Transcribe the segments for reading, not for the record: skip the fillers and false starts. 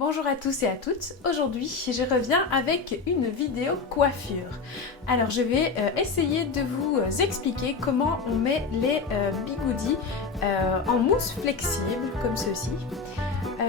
Bonjour à tous et à toutes, aujourd'hui je reviens avec une vidéo coiffure. Alors je vais essayer de vous expliquer comment on met les bigoudis en mousse flexible comme ceci.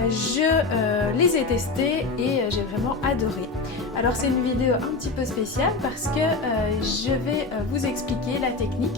Je les ai testés et j'ai vraiment adoré. Alors c'est une vidéo un petit peu spéciale parce que je vais vous expliquer la technique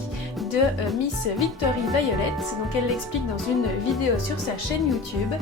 de Miss Victory Violet. Donc elle l'explique dans une vidéo sur sa chaîne YouTube,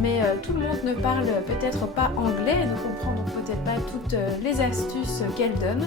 mais tout le monde ne parle peut-être pas anglais et ne comprend donc peut-être pas toutes les astuces qu'elle donne.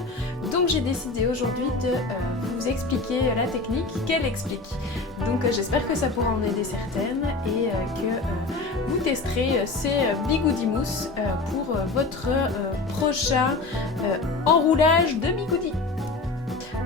Donc j'ai décidé aujourd'hui de vous expliquer la technique qu'elle explique. Donc j'espère que ça pourra en aider certaines et que vous testerez ces bigoudis mousse pour votre prochain enroulage de bigoudis.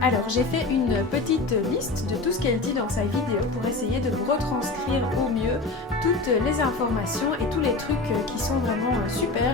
Alors j'ai fait une petite liste de tout ce qu'elle dit dans sa vidéo pour essayer de vous retranscrire au mieux toutes les informations et tous les trucs qui sont vraiment super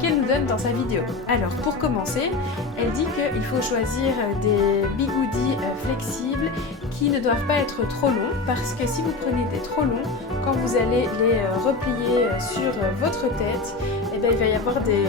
qu'elle nous donne dans sa vidéo. Alors pour commencer, elle dit qu'il faut choisir des bigoudis flexibles qui ne doivent pas être trop longs parce que si vous prenez des trop longs, quand vous allez les replier sur votre tête, eh bien, il va y avoir des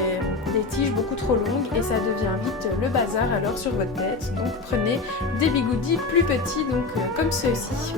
tiges beaucoup trop longues et ça devient vite le bazar alors sur votre tête. Donc prenez des bigoudis plus petits, donc comme ceux-ci.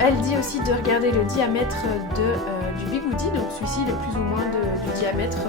Elle dit aussi de regarder le diamètre du bigoudi, donc celui-ci il est plus ou moins du diamètre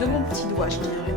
de mon petit doigt, je dirais.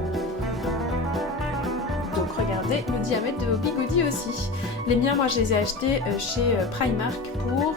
Donc regardez le diamètre de vos bigoudis aussi. Les miens, moi je les ai achetés chez Primark pour,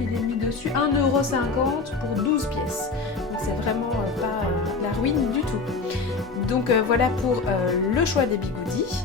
il est mis dessus 1,50 € pour 12 pièces. Donc c'est vraiment pas la ruine du tout. Donc voilà pour le choix des bigoudis.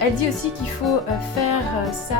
Elle dit aussi qu'il faut faire sa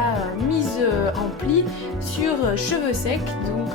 mise en pli sur cheveux secs. Donc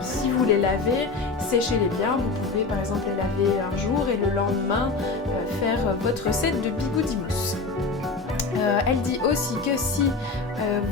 si vous les lavez, séchez-les bien. Vous pouvez par exemple les laver un jour et le lendemain faire votre recette de bigoudis mousse. Elle dit aussi que si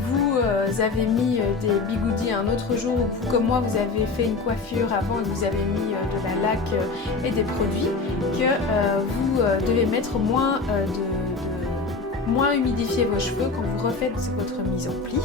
vous avez mis des bigoudis un autre jour ou vous, comme moi vous avez fait une coiffure avant et vous avez mis de la laque et des produits, que vous devez mettre moins humidifier vos cheveux quand vous refaites votre mise en pli.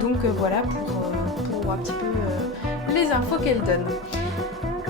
Donc voilà pour un petit peu les infos qu'elle donne.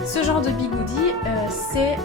Ce genre de bigoudi, c'est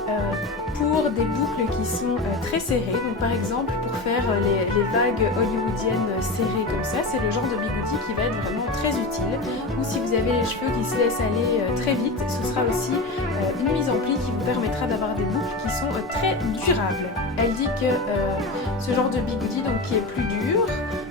pour des boucles qui sont très serrées. Donc par exemple, pour faire les vagues hollywoodiennes serrées comme ça, c'est le genre de bigoudi qui va être vraiment très utile. Ou si vous avez les cheveux qui se laissent aller très vite, ce sera aussi une mise en pli qui vous permettra d'avoir des boucles qui sont très durables. Elle dit que ce genre de bigoudi, donc qui est plus dur,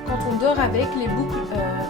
quand on dort avec, les boucles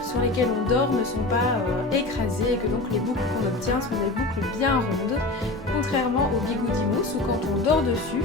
sur lesquelles on dort ne sont pas écrasées et que donc les boucles qu'on obtient sont des boucles bien rondes, contrairement au bigoudi mousse où quand on dort dessus,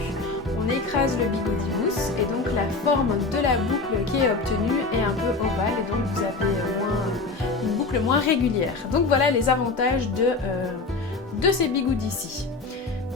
on écrase le bigoudi mousse et donc la forme de la boucle qui est obtenue est un peu ovale et donc vous avez une boucle moins régulière. Donc voilà les avantages de ces bigoudis-ci.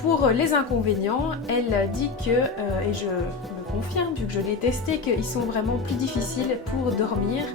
Pour les inconvénients, elle dit que, et je me confirme vu que je l'ai testé, qu'ils sont vraiment plus difficiles pour dormir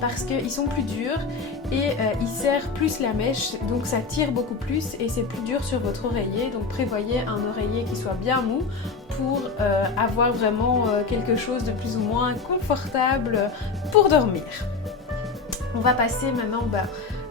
parce qu'ils sont plus durs et ils serrent plus la mèche, donc ça tire beaucoup plus et c'est plus dur sur votre oreiller. Donc prévoyez un oreiller qui soit bien mou pour avoir vraiment quelque chose de plus ou moins confortable pour dormir. On va passer maintenant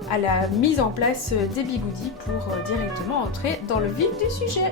à la mise en place des bigoudis pour directement entrer dans le vif du sujet.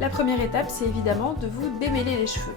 La première étape, c'est évidemment de vous démêler les cheveux.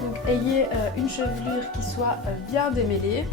Donc ayez une chevelure qui soit bien démêlée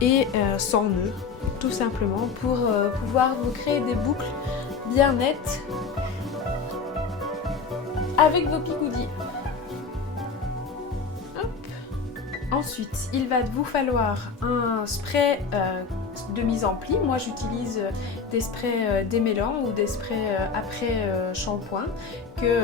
et sans nœud, tout simplement, pour pouvoir vous créer des boucles bien nettes avec vos bigoudis. Ensuite, il va vous falloir un spray de mise en pli. Moi, j'utilise des sprays démêlants ou des sprays après shampoing que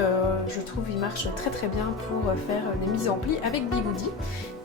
je trouve ils marchent très très bien pour faire les mises en pli avec bigoudi.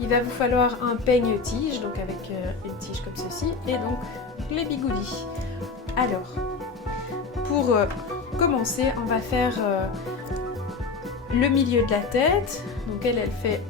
Il va vous falloir un peigne-tige, donc avec une tige comme ceci, et donc les bigoudis. Alors, pour commencer, on va faire le milieu de la tête. Donc elle fait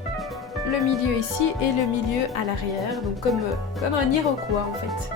le milieu ici et le milieu à l'arrière, donc comme un iroquois en fait.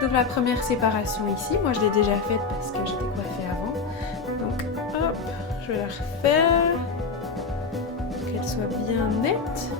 Donc la première séparation ici, moi je l'ai déjà faite parce que je l'ai coiffée avant. Donc hop, je vais la refaire, qu'elle soit bien nette.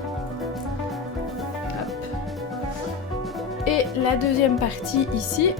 Hop. Et la deuxième partie ici,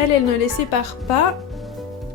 Elle ne les sépare pas.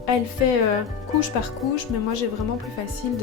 Elle fait couche par couche, mais moi j'ai vraiment plus facile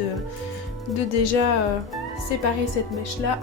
de déjà séparer cette mèche-là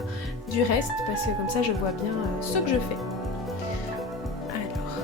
du reste, parce que comme ça je vois bien ce que je fais. Alors,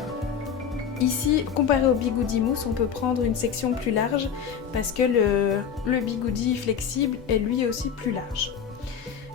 ici, comparé au bigoudi mousse, on peut prendre une section plus large, parce que le bigoudi flexible est lui aussi plus large.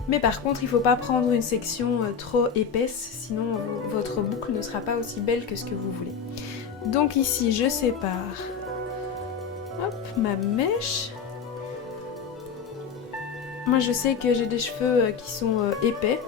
Mais par contre, il ne faut pas prendre une section trop épaisse, sinon votre boucle ne sera pas aussi belle que ce que vous voulez. Donc ici, je sépare ma mèche. Moi je sais que j'ai des cheveux qui sont épais,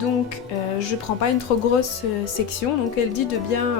donc je prends pas une trop grosse section. Donc elle dit de bien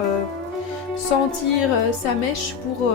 sentir sa mèche pour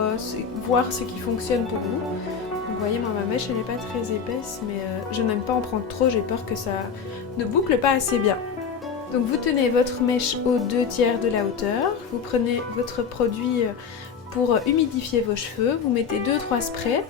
voir ce qui fonctionne pour vous. Vous voyez, moi ma mèche elle n'est pas très épaisse, mais je n'aime pas en prendre trop, j'ai peur que ça ne boucle pas assez bien. Donc vous tenez votre mèche aux 2/3 de la hauteur, vous prenez votre produit pour humidifier vos cheveux, vous mettez 2-3 sprays.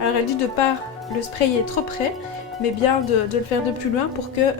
Alors elle dit de ne pas le sprayer trop près, mais bien de le faire de plus loin pour que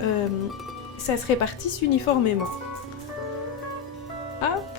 ça se répartisse uniformément. Hop.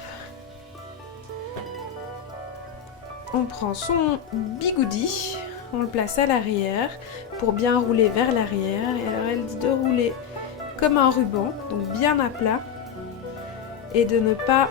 On prend son bigoudi, on le place à l'arrière pour bien rouler vers l'arrière. Et alors elle dit de rouler comme un ruban, donc bien à plat, et de ne pas...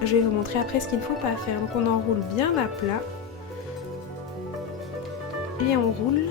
Je vais vous montrer après ce qu'il ne faut pas faire. Donc on enroule bien à plat. Et on roule.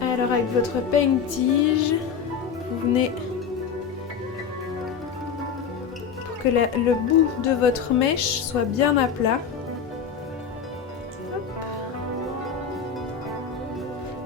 Alors avec votre peigne-tige, vous venez pour que le bout de votre mèche soit bien à plat. Hop.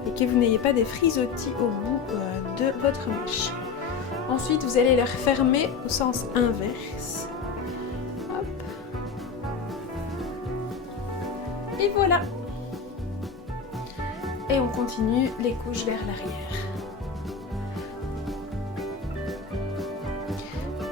Et que vous n'ayez pas des frisottis au bout de votre mèche. Ensuite, vous allez les refermer au sens inverse. Hop. Et voilà. Et on continue les couches vers l'arrière.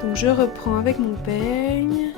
Donc je reprends avec mon peigne.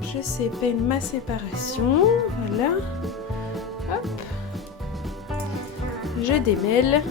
Je peigne ma séparation. Voilà. Hop. Je démêle.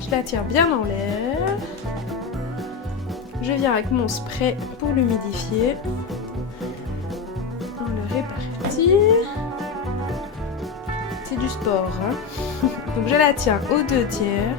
Je la tiens bien en l'air. Je viens avec mon spray pour l'humidifier. On le répartit. C'est du sport, hein. Donc je la tiens aux 2/3.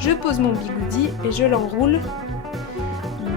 Je pose mon bigoudi et je l'enroule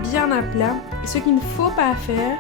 bien à plat. Et ce qu'il ne faut pas faire,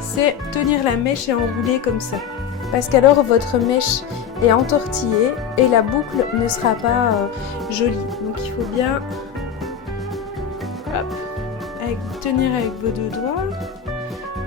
c'est tenir la mèche et enrouler comme ça. Parce qu'alors votre mèche est entortillée et la boucle ne sera pas jolie. Donc il faut bien tenir avec vos 2 doigts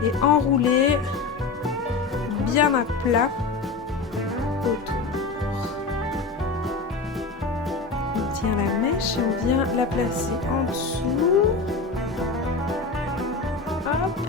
et enrouler bien à plat autour. On tient la mèche et on vient la placer en dessous. Hop.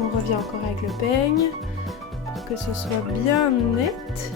On revient encore avec le peigne pour que ce soit bien net.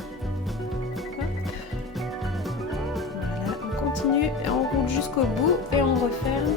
Et on roule jusqu'au bout et on referme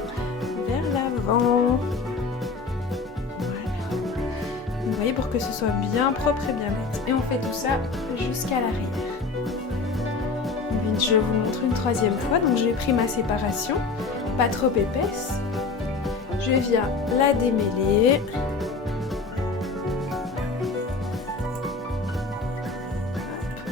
vers l'avant. Voilà. Vous voyez, pour que ce soit bien propre et bien net. Et on fait tout ça jusqu'à l'arrière. Je vous montre une 3e fois. Donc j'ai pris ma séparation, pas trop épaisse. Je viens la démêler.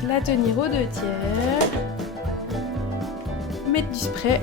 La tenir aux 2/3. Mettre du spray.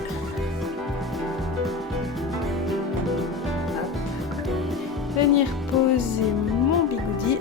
Venir poser mon bigoudi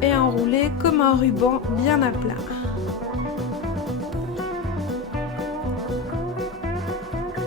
et enrouler comme un ruban bien à plat.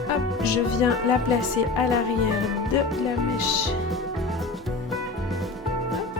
Hop, je viens la placer à l'arrière de la mèche. Hop.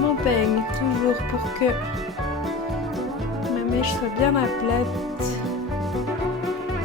Mon peigne toujours pour que mèche soit bien à plat.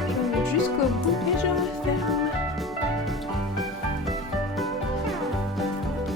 Je monte jusqu'au bout et je referme.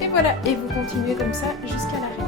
Et voilà, et vous continuez comme ça jusqu'à l'arrière.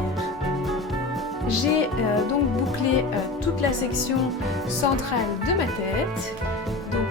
J'ai donc bouclé toute la section centrale de ma tête, donc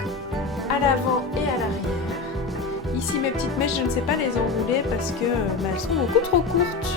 à l'avant et à l'arrière. Ici mes petites mèches, je ne sais pas les enrouler parce que elles sont beaucoup trop courtes,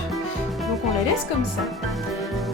donc on les laisse comme ça.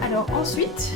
Alors ensuite,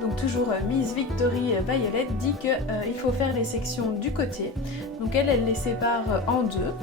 donc toujours Miss Victory Violet dit qu'il faut faire les sections du côté. Donc elle les sépare en deux.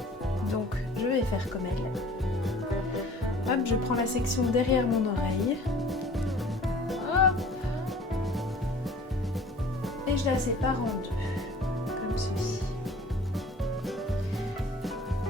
Donc je vais faire comme elle. Hop, je prends la section derrière mon oreille. Hop. Et je la sépare en deux. Comme ceci.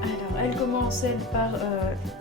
Alors elle commence elle par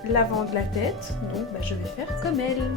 l'avant de la tête. Donc je vais faire comme elle.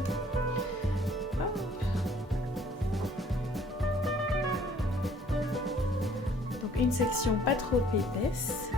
Une section pas trop épaisse.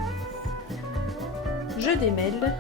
Je démêle.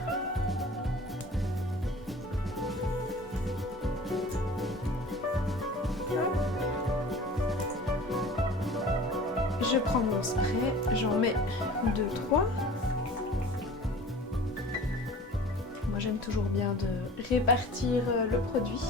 Je prends mon spray, j'en mets 2-3. Moi j'aime toujours bien de répartir le produit.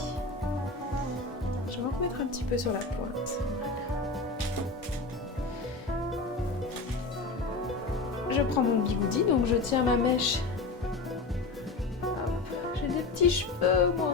Je vais en remettre un petit peu sur la pointe. Je prends mon bigoudi, donc je tiens ma mèche. J'ai des petits cheveux, moi.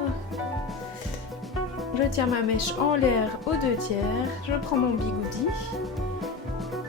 Je tiens ma mèche en l'air aux 2/3. Je prends mon bigoudi.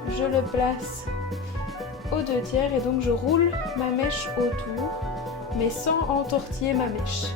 Je le place aux 2/3 et donc je roule ma mèche autour, mais sans entortiller ma mèche.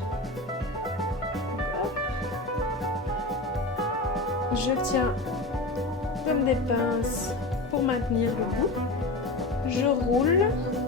Hop. Je tiens comme des pinces pour maintenir le bout. Je roule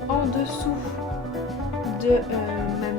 en dessous de ma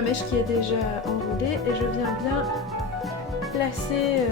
mèche qui est déjà enroulée et je viens bien placer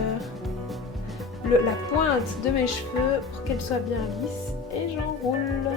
la pointe de mes cheveux pour qu'elle soit bien lisse et j'enroule.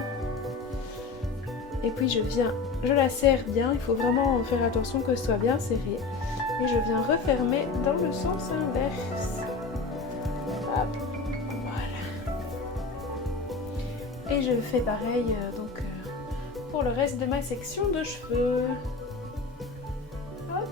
Et puis je la serre bien, il faut vraiment faire attention que ce soit bien serré et je viens refermer dans le sens inverse. Hop. Et je fais pareil pour le reste de ma section de cheveux. Hop.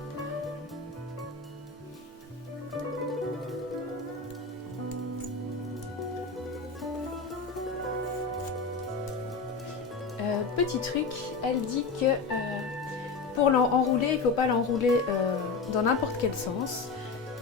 Petit truc, elle dit que pour l'enrouler, il ne faut pas l'enrouler dans n'importe quel sens.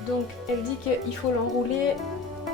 Donc elle dit qu'il faut l'enrouler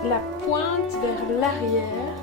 la pointe vers l'arrière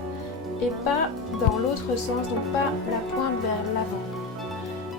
et pas dans l'autre sens, donc pas la pointe vers l'avant.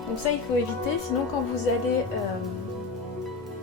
Donc ça il faut éviter, sinon quand vous allez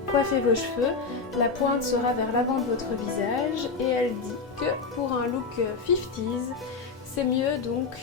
coiffer vos cheveux, la pointe sera vers l'avant de votre visage et elle dit que pour un look 50s, c'est mieux donc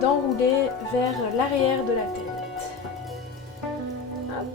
d'enrouler vers l'arrière de la tête. Hop.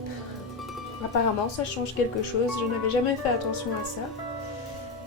Apparemment ça change quelque chose, je n'avais jamais fait attention à ça.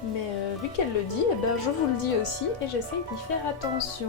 Mais vu qu'elle le dit, eh ben, je vous le dis aussi et j'essaye d'y faire attention.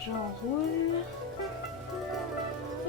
J'enroule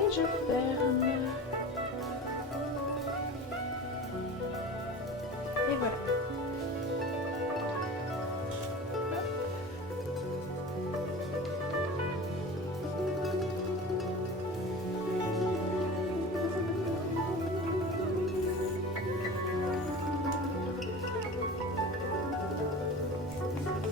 et je ferme. Et voilà.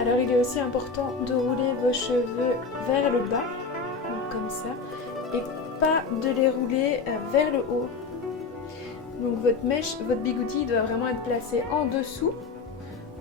Alors il est aussi important de rouler vos cheveux vers le bas, donc comme ça, et pas de les rouler vers le haut. Donc votre bigoudi doit vraiment être placé en dessous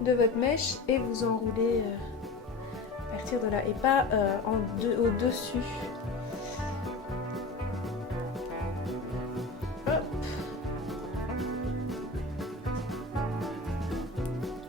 de votre mèche et vous enroulez à partir de là et pas au-dessus.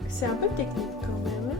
C'est un peu technique quand même.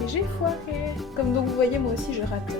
Et j'ai foiré. Comme donc vous voyez, moi aussi je rate.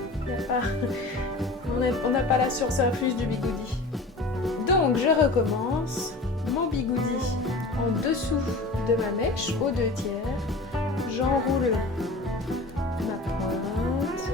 On n'a pas la sursurface du bigoudi. Donc je recommence. Mon bigoudi en dessous de ma mèche, aux 2/3. J'enroule ma pointe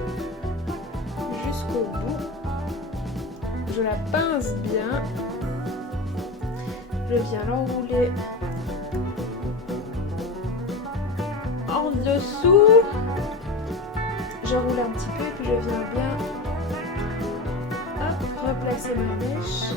jusqu'au bout. Je la pince bien. Je viens l'enrouler en dessous. Je roule un petit peu et puis je viens bien replacer ma mèche.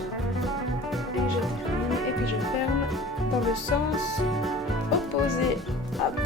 Et je termine et puis je ferme dans le sens opposé. Hop.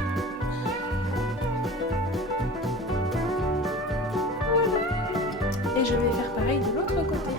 je vais faire pareil de l'autre côté.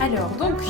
Alors donc,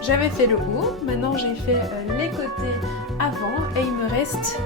j'avais fait le haut, maintenant j'ai fait les côtés avant et il me reste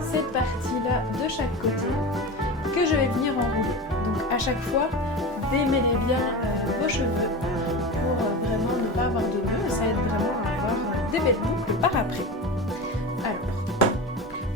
cette partie-là de chaque côté que je vais venir enrouler. Donc à chaque fois, démêlez bien vos cheveux pour vraiment ne pas avoir de nœuds et ça aide vraiment à avoir des belles boucles par après. Alors,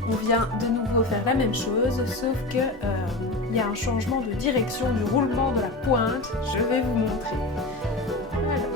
on vient de nouveau faire la même chose, sauf que il y a un changement de direction du roulement de la pointe. Je vais vous montrer. Alors,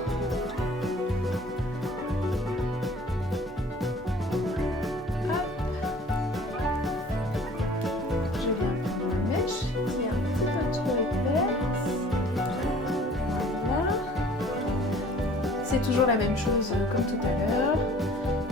c'est toujours la même chose comme tout à l'heure.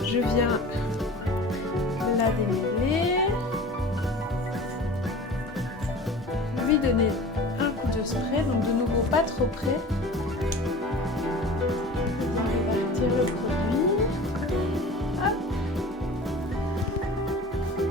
Je viens la démêler. Lui donner un coup de spray, donc de nouveau pas trop près. On va répartir le produit. Hop.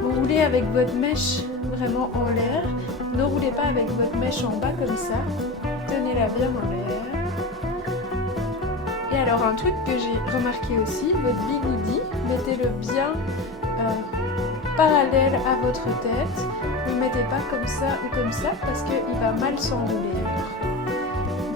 Vous roulez avec votre mèche vraiment en l'air. Ne roulez pas avec votre mèche en bas comme ça. Tenez-la bien en l'air. Et alors un truc que j'ai remarqué aussi, votre bigoudi, mettez-le bien parallèle à votre tête. Ne le mettez pas comme ça ou comme ça parce qu'il va mal s'enrouler.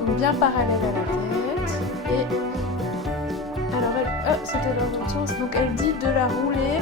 Donc bien parallèle à la tête. Et alors elle, c'était dans l'autre sens. Donc elle dit de la rouler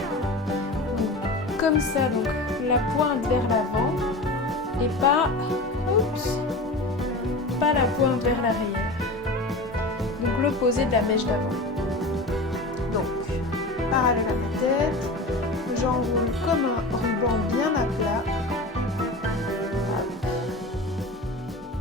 comme ça, donc la pointe vers l'avant et pas, pas la pointe vers l'arrière. Donc l'opposé de la mèche d'avant. Donc, parallèle à ma tête, j'enroule comme un ruban bien à plat.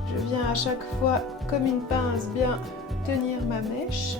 Je viens à chaque fois, comme une pince, bien tenir ma mèche.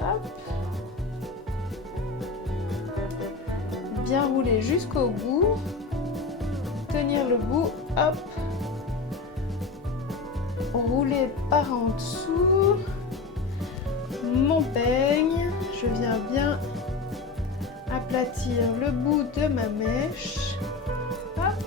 Hop. Bien rouler jusqu'au bout. Tenir le bout, hop. Rouler par en dessous mon peigne, je viens bien aplatir le bout de ma mèche, hop,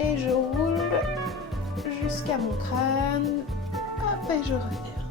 et je roule jusqu'à mon crâne, hop, et je reviens.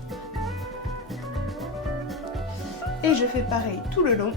Et je fais pareil tout le long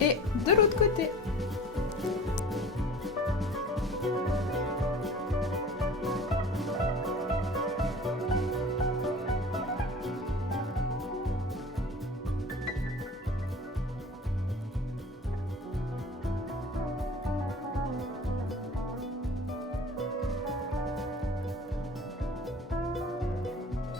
et de l'autre côté.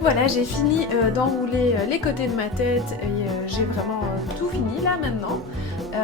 Voilà, j'ai fini d'enrouler les côtés de ma tête et j'ai vraiment tout fini là maintenant.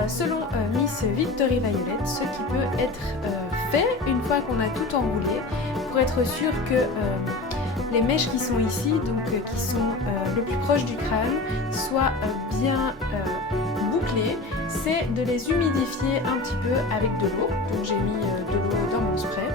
Selon Miss Victory Violet, ce qui peut être fait une fois qu'on a tout enroulé pour être sûr que les mèches qui sont ici, donc qui sont le plus proche du crâne, soient bien bouclées, c'est de les humidifier un petit peu avec de l'eau. Donc j'ai mis de l'eau dans mon spray.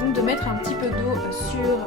Donc de mettre un petit peu d'eau sur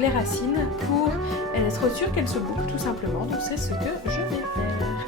les racines pour être sûr qu'elles se bouclent tout simplement. Donc c'est ce que je vais faire.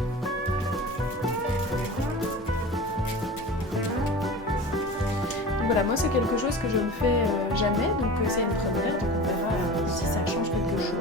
voilà, moi c'est quelque chose que je ne fais jamais, donc c'est une première, donc on verra si ça change quelque chose.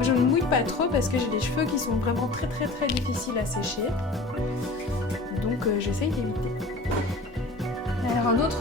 Je ne mouille pas trop parce que j'ai des cheveux qui sont vraiment très difficiles à sécher, donc j'essaye d'éviter. Alors un autre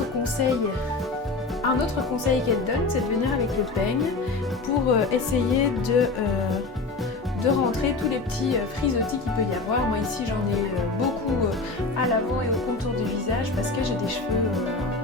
conseil qu'elle donne, c'est de venir avec le peigne pour essayer de rentrer tous les petits frisottis qu'il peut y avoir. Moi ici j'en ai beaucoup à l'avant et au contour du visage parce que j'ai des cheveux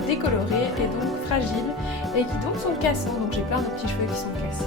décolorés et donc fragiles et qui donc sont cassants. Donc j'ai plein de petits cheveux qui sont cassés.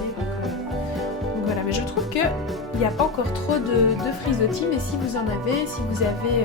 Donc voilà, mais je trouve qu'il n'y a pas encore trop de frisottis, mais si vous en avez, si vous avez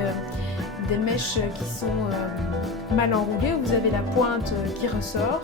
des mèches qui sont mal enroulées, vous avez la pointe qui ressort,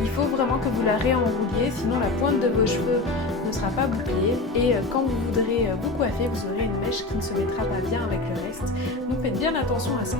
il faut vraiment que vous la réenrouliez, sinon la pointe de vos cheveux ne sera pas bouclée et quand vous voudrez vous coiffer, vous aurez une mèche qui ne se mettra pas bien avec le reste. Donc faites bien attention à ça.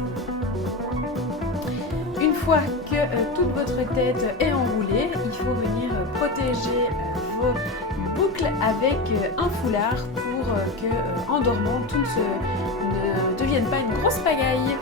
Une fois que toute votre tête est enroulée, il faut venir protéger vos boucles avec un foulard pour que en dormant tout ne devienne pas une grosse pagaille.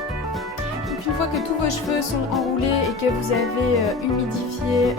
Donc une fois que tous vos cheveux sont enroulés et que vous avez humidifié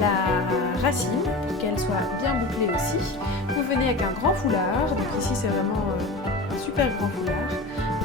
la racine pour qu'elle soit bien bouclée aussi, vous venez avec un grand foulard, donc ici c'est vraiment un super grand foulard,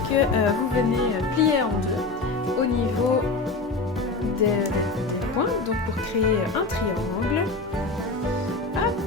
que vous venez plier en deux au niveau des pointes, donc pour créer un triangle. Hop.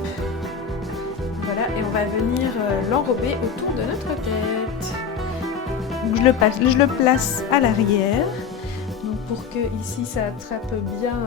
Voilà, et on va venir l'enrober autour de notre tête. Donc je le place à l'arrière, donc pour que ici ça attrape bien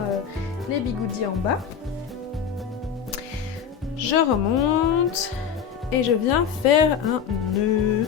les bigoudis en bas. Je remonte et je viens faire un nœud.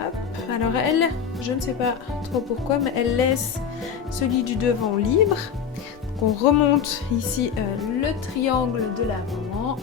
Hop. Alors elle, je ne sais pas trop pourquoi, mais elle laisse celui du devant libre. Donc on remonte ici le triangle de l'avant.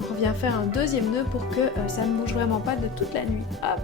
On revient faire un deuxième nœud pour que ça ne bouge vraiment pas de toute la nuit. Hop.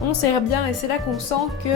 On serre bien et c'est là qu'on sent que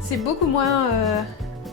c'est beaucoup moins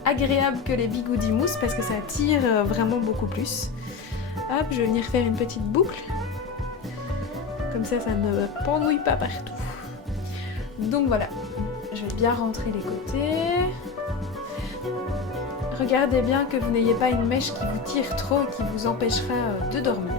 agréable que les bigoudis mousse parce que ça tire vraiment beaucoup plus. Hop, je vais venir faire une petite boucle. Comme ça, ça ne pendouille pas partout. Donc voilà, je vais bien rentrer les côtés. Regardez bien que vous n'ayez pas une mèche qui vous tire trop et qui vous empêchera de dormir.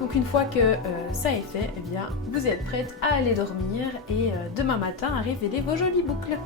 Donc une fois que ça est fait, eh bien, vous êtes prête à aller dormir et demain matin à révéler vos jolies boucles.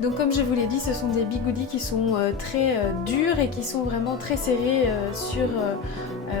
Donc comme je vous l'ai dit, ce sont des bigoudis qui sont très durs et qui sont vraiment très serrés sur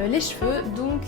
les cheveux. Donc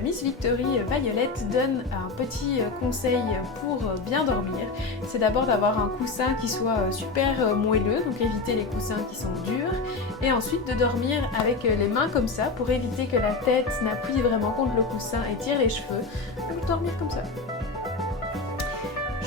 Miss Victory Violette donne un petit conseil pour bien dormir. C'est d'abord d'avoir un coussin qui soit super moelleux, donc éviter les coussins qui sont durs. Et ensuite de dormir avec les mains comme ça pour éviter que la tête n'appuie vraiment contre le coussin et tire les cheveux. Donc dormir comme ça.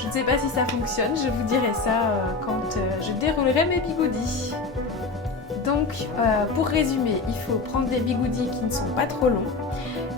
Je ne sais pas si ça fonctionne, je vous dirai ça quand je déroulerai mes bigoudis. Donc, pour résumer, il faut prendre des bigoudis qui ne sont pas trop longs.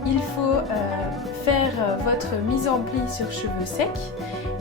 Il faut faire votre mise en pli sur cheveux secs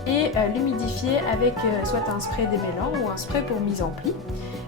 et l'humidifier avec soit un spray démêlant ou un spray pour mise en pli.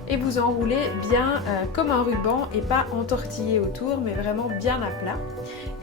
Et vous enroulez bien comme un ruban et pas entortillé autour, mais vraiment bien à plat.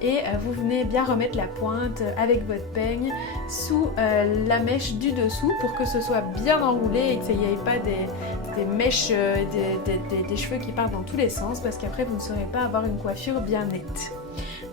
Et vous venez bien remettre la pointe avec votre peigne sous la mèche du dessous pour que ce soit bien enroulé et que il n'y ait pas des mèches, des cheveux qui partent dans tous les sens parce qu'après vous ne saurez pas avoir une coiffure bien nette.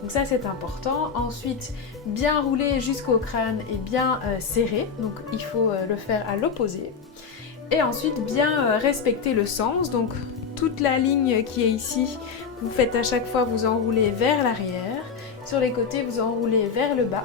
Donc ça c'est important. Ensuite, bien rouler jusqu'au crâne et bien serré, donc il faut le faire à l'opposé. Et ensuite bien respecter le sens, donc toute la ligne qui est ici, vous faites à chaque fois vous enrouler vers l'arrière. Sur les côtés, vous enroulez vers le bas.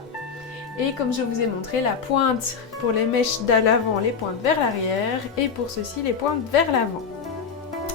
Et comme je vous ai montré, la pointe pour les mèches d'à l'avant, les pointes vers l'arrière. Et pour ceci, les pointes vers l'avant.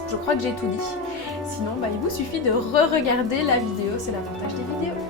Je crois que j'ai tout dit. Sinon, il vous suffit de re-regarder la vidéo. C'est l'avantage des vidéos.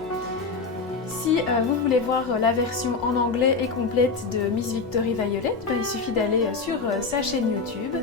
Si vous voulez voir la version en anglais et complète de Miss Victory Violette, il suffit d'aller sur sa chaîne YouTube.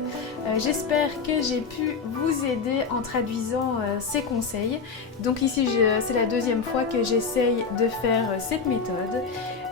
J'espère que j'ai pu vous aider en traduisant ces conseils. Donc ici, c'est la deuxième fois que j'essaye de faire cette méthode.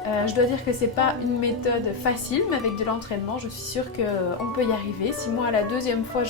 Je dois dire que c'est pas une méthode facile, mais avec de l'entraînement, je suis sûre qu'on peut y arriver. Si moi, la deuxième fois,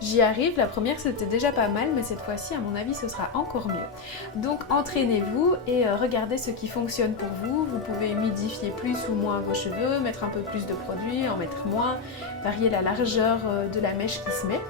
j'y arrive, la première, c'était déjà pas mal, mais cette fois-ci, à mon avis, ce sera encore mieux. Donc, entraînez-vous et regardez ce qui fonctionne pour vous. Vous pouvez humidifier plus ou moins vos cheveux, mettre un peu plus de produit, en mettre moins, varier la largeur de la mèche qui se met.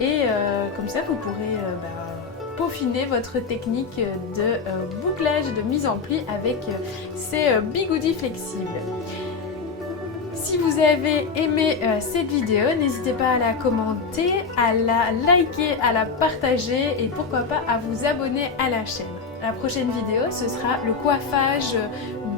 Et comme ça, vous pourrez peaufiner votre technique de bouclage, de mise en pli avec ces bigoudis flexibles. Si vous avez aimé cette vidéo, n'hésitez pas à la commenter, à la liker, à la partager et pourquoi pas à vous abonner à la chaîne. La prochaine vidéo, ce sera le coiffage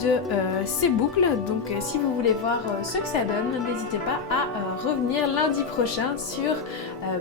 de ces boucles. Donc si vous voulez voir ce que ça donne, n'hésitez pas à revenir lundi prochain sur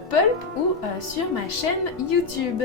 Pulp ou sur ma chaîne YouTube.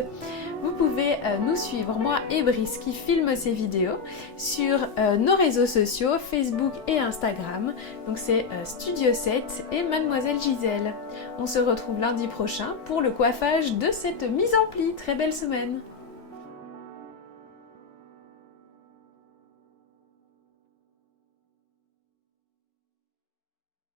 Vous pouvez nous suivre, moi et Brice qui filme ces vidéos, sur nos réseaux sociaux, Facebook et Instagram. Donc c'est Studio 7 et Mademoiselle Gisèle. On se retrouve lundi prochain pour le coiffage de cette mise en pli. Très belle semaine!